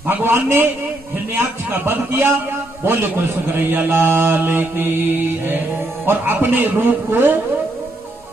भगवान ने हिरण्याक्ष का वध किया, बोले कृष्ण कन्हैया लाल की है, और अपने रूप को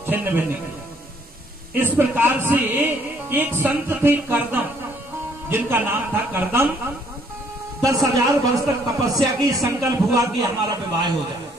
छिन्न भिन्न किया। इस प्रकार से एक संत थे करदम, जिनका नाम था करदम। 10,000 वर्ष तक तपस्या की, संकल्प हुआ कि हमारा विवाह हो जाए,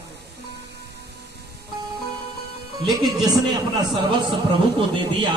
लेकिन जिसने अपना सर्वस्व प्रभु को दे दिया,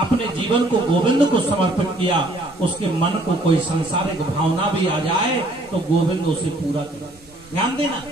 अपने जीवन को गोविंद को समर्पित किया, उसके मन को कोई सांसारिक भावना भी आ जाए तो गोविंद उसे पूरा करे। ध्यान देना,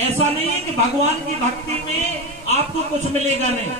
ऐसा नहीं है कि भगवान की भक्ति में आपको कुछ मिलेगा नहीं।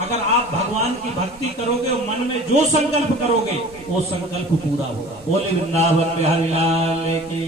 अगर आप भगवान की भक्ति करोगे और मन में जो संकल्प करोगे वो संकल्प पूरा होगा। बोले वृंदावन बिहारी लाल की।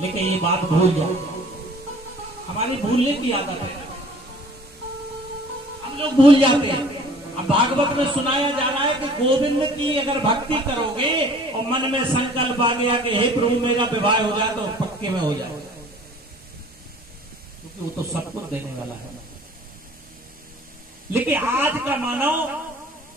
लेकिन ये बात भूल जाओ, हमारी भूलने की आदत है, हम लोग भूल जाते हैं। अब भागवत में सुनाया जा रहा है कि गोविंद की अगर भक्ति करोगे और मन में संकल्प आ गया कि हे प्रभु मेरा विवाह हो जाए, तो पक्के में हो जाए, क्योंकि वो तो सब कुछ देने वाला है। लेकिन आज का मानव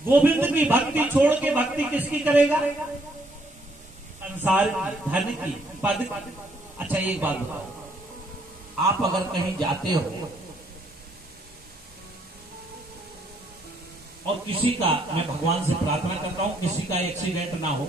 गोविंद की भक्ति छोड़ के भक्ति किसकी करेगा? संसार की, धन की, पद की। अच्छा एक बात बताओ, आप अगर कहीं जाते हो और किसी का, मैं भगवान से प्रार्थना करता हूं किसी का एक्सीडेंट ना हो,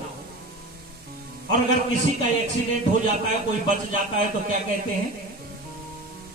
और अगर किसी का एक्सीडेंट हो जाता है, कोई बच जाता है, तो क्या कहते हैं?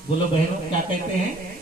बोलो बहनों, क्या कहते हैं?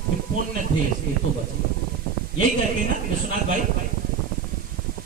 कि पुण्य थे इसके तो बचे। यही कहते हैं ना विश्वनाथ भाई,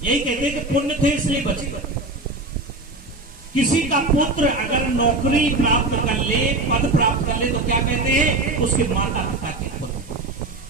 यही कहते हैं कि पुण्य थे इसलिए बचे। किसी का पुत्र अगर नौकरी प्राप्त कर ले, पद प्राप्त कर ले, तो क्या कहते हैं? उसके माता पिता के पुण्य,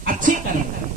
अच्छे कर्म है।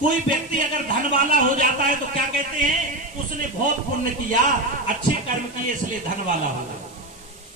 कोई व्यक्ति अगर धन वाला हो जाता है तो क्या कहते हैं? उसने बहुत पुण्य किया, अच्छे कर्म किए, इसलिए धन वाला हो गया।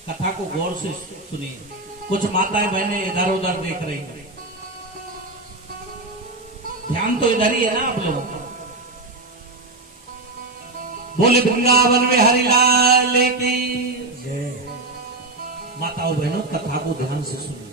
कथा को गौर से सुनिए, कुछ माताएं बहनें इधर उधर देख रही हैं, ध्यान तो इधर ही है ना आप लोगों का। बोले वृंदावन में हरिलाल की जय। माताओं बहनों, कथा को ध्यान से सुनिए।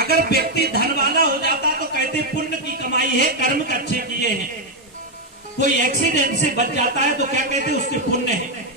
अगर व्यक्ति धन वाला हो जाता तो कहते पुण्य की कमाई है, कर्म अच्छे किए हैं। कोई एक्सीडेंट से बच जाता है तो क्या कहते? उसके पुण्य है।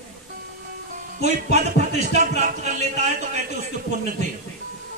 कोई पद प्रतिष्ठा प्राप्त कर लेता है तो कहते उसके पुण्य थे।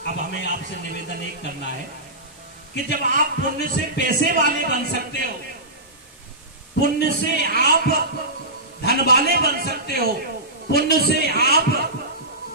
अब हमें आपसे निवेदन एक करना है कि जब आप पुण्य से पैसे वाले बन सकते हो, पुण्य से आप धन वाले बन सकते हो, पुण्य से आप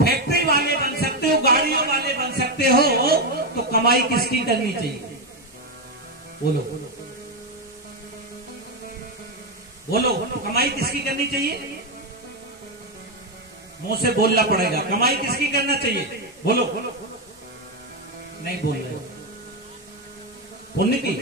फैक्ट्री वाले बन सकते हो, गाड़ियों वाले बन सकते हो, तो कमाई किसकी करनी चाहिए? बोलो बोलो, कमाई किसकी करनी चाहिए? मुंह से बोलना पड़ेगा। कमाई किसकी करना चाहिए? बोलो। नहीं बोल रहे। पुण्य की,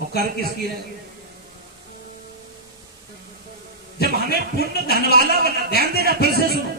और कर किसकी है? जब हमें पुण्य धनवाला बना, ध्यान देना, फिर से सुनो,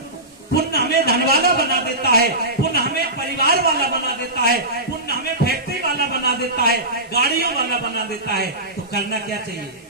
पुण्य हमें धनवाला बना देता है, पुण्य हमें परिवार वाला बना देता है, पुण्य हमें फैक्ट्री वाला बना देता है, गाड़ियों वाला बना देता है, तो करना क्या चाहिए?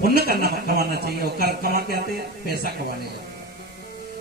पुण्य करना, कमाना चाहिए। और कर कमा के आते हैं पैसा कमाने का।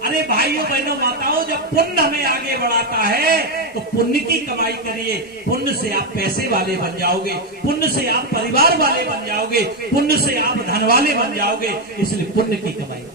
अरे भाइयों बहनों माताओं, जब पुण्य हमें आगे बढ़ाता है तो पुण्य की कमाई करिए। पुण्य से आप पैसे वाले बन जाओगे, पुण्य से आप परिवार वाले बन जाओगे, पुण्य से आप धन वाले बन जाओगे। इसलिए पुण्य की कमाई।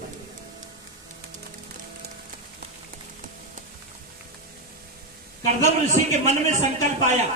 करदम ऋषि के मन में संकल्प आया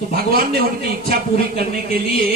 तो भगवान ने उनकी इच्छा पूरी करने के लिए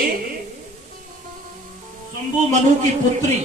शंभु मनु की पुत्री,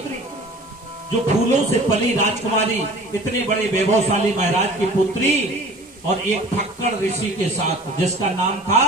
जो फूलों से पली राजकुमारी, इतने बड़े वैभवशाली महाराज की पुत्री, और एक फक्कड़ ऋषि के साथ, जिसका नाम था,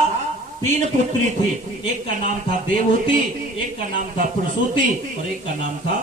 3 पुत्री थी। एक का नाम था देवहूति, एक का नाम था प्रसूति, और एक का नाम था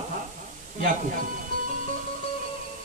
याकुति।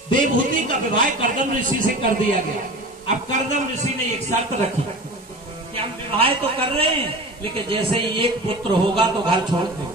देवहूति का विवाह करदम ऋषि से कर दिया गया। अब करदम ऋषि ने एक शर्त रखी कि हम विवाह तो कर रहे हैं, लेकिन जैसे ही एक पुत्र होगा तो घर छोड़ दो।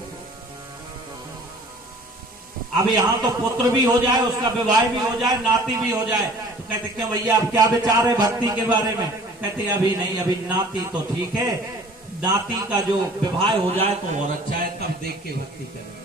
अब यहां तो पुत्र भी हो जाए, उसका विवाह भी हो जाए, नाती भी हो जाए, तो कहते क्यों भैया अब क्या विचार है भक्ति के बारे में? कहते अभी नहीं, अभी नाती तो ठीक है, नाती का जो विवाह हो जाए तो और अच्छा है, तब देख के भक्ति करें।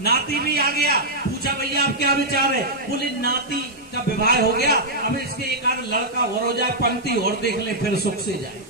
नाती भी आ गया, पूछा भैया अब क्या विचार है? बोले नाती का विवाह हो गया, अब इसके एक आध लड़का और हो जाए, पंक्ति और देख ले, फिर सुख से जाए।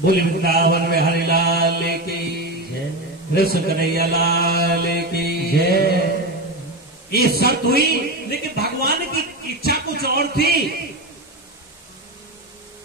बोले वृंदावन में हरि लाल की, कृष्ण कन्हैया लाल की। ये शर्त हुई, लेकिन भगवान की इच्छा कुछ और थी।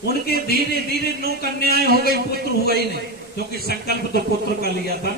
उनके धीरे धीरे 9 कन्याएं हो गई, पुत्र हुआ ही नहीं, क्योंकि संकल्प तो पुत्र का लिया था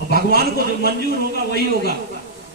और भगवान को जो मंजूर होगा वही होगा।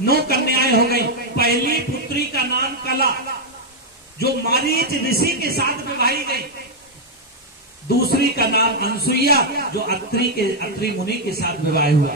9 कन्याएं हो गई। पहली पुत्री का नाम कला, जो मारीच ऋषि के साथ विवाही गई। दूसरी का नाम अनसुईया, जो अत्रि मुनि के साथ विवाह हुआ।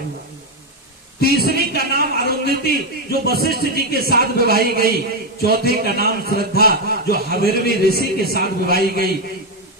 तीसरी का नाम अरुंधति, जो वशिष्ठ जी के साथ विवाही गई। चौथे का नाम श्रद्धा, जो हविर्वी ऋषि के साथ विवाही गई।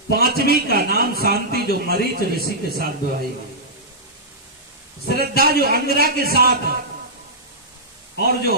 पांचवी का नाम शांति, जो मरीच ऋषि के साथ विवाही गई। श्रद्धा जो अंगिरा के साथ, और जो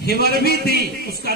हिवर्वी थी उसका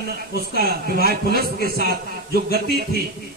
विवाह पुलस्त के साथ। जो गति थी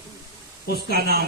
उसका नाम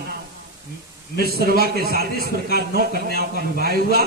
मिश्रवा के साथ। इस प्रकार 9 कन्याओं का विवाह हुआ।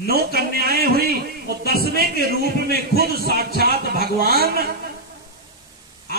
9 कन्याएं हुई और 10वें के रूप में खुद साक्षात भगवान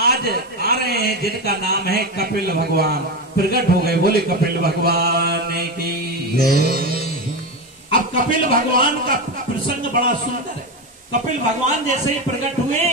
आज आ रहे हैं, जिनका नाम है कपिल भगवान। प्रकट हो गए। बोले कपिल भगवान की। अब कपिल भगवान का प्रसंग बड़ा सुंदर है। कपिल भगवान जैसे ही प्रकट हुए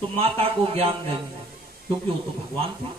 तो माता को ज्ञान देंगे, क्योंकि वो तो भगवान थे।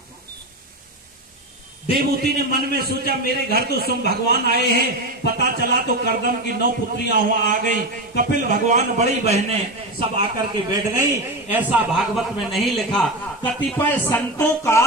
देवहूति ने मन में सोचा, मेरे घर तो स्वयं भगवान आए हैं। पता चला तो करदम की 9 पुत्रियां हुआ आ गई। कपिल भगवान बड़ी बहनें सब आकर के बैठ गई। ऐसा भागवत में नहीं लिखा। कतिपय संतों का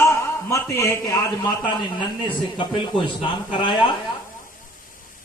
मत यह है कि आज माता ने नन्हे से कपिल को स्नान कराया,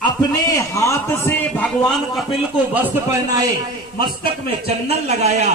अपने हाथ से भगवान कपिल को वस्त्र पहनाए, मस्तक में चंदन लगाया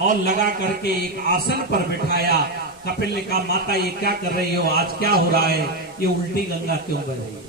और लगा करके एक आसन पर बिठाया। कपिल ने कहा, माता ये क्या कर रही हो, आज क्या हो रहा है, ये उल्टी गंगा क्यों बह रही है।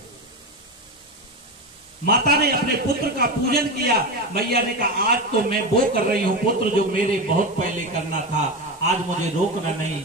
माता ने अपने पुत्र का पूजन किया। मैया ने कहा, आज तो मैं वो कर रही हूं पुत्र जो मेरे बहुत पहले करना था, आज मुझे रोकना नहीं।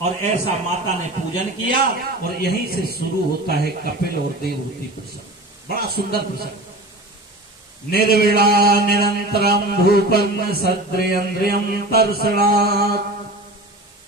और ऐसा माता ने पूजन किया और यहीं से शुरू होता है कपिल और देवहूति प्रसंग। बड़ा सुंदर प्रसंग। निर्विड़ा निरंतरम भूपन सद्रियन्द्रियम तर्षणात्।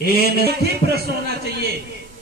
एक ही प्रश्न होना चाहिए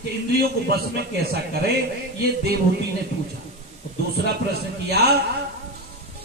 कि इंद्रियों को बस में कैसा करे, ये देवहूति ने पूछा। तो दूसरा प्रश्न किया।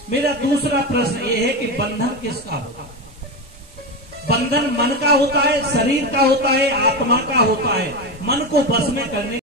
मेरा दूसरा प्रश्न ये है कि बंधन किसका होता है। बंधन मन का होता है, शरीर का होता है, आत्मा का होता है। मन को बस में करने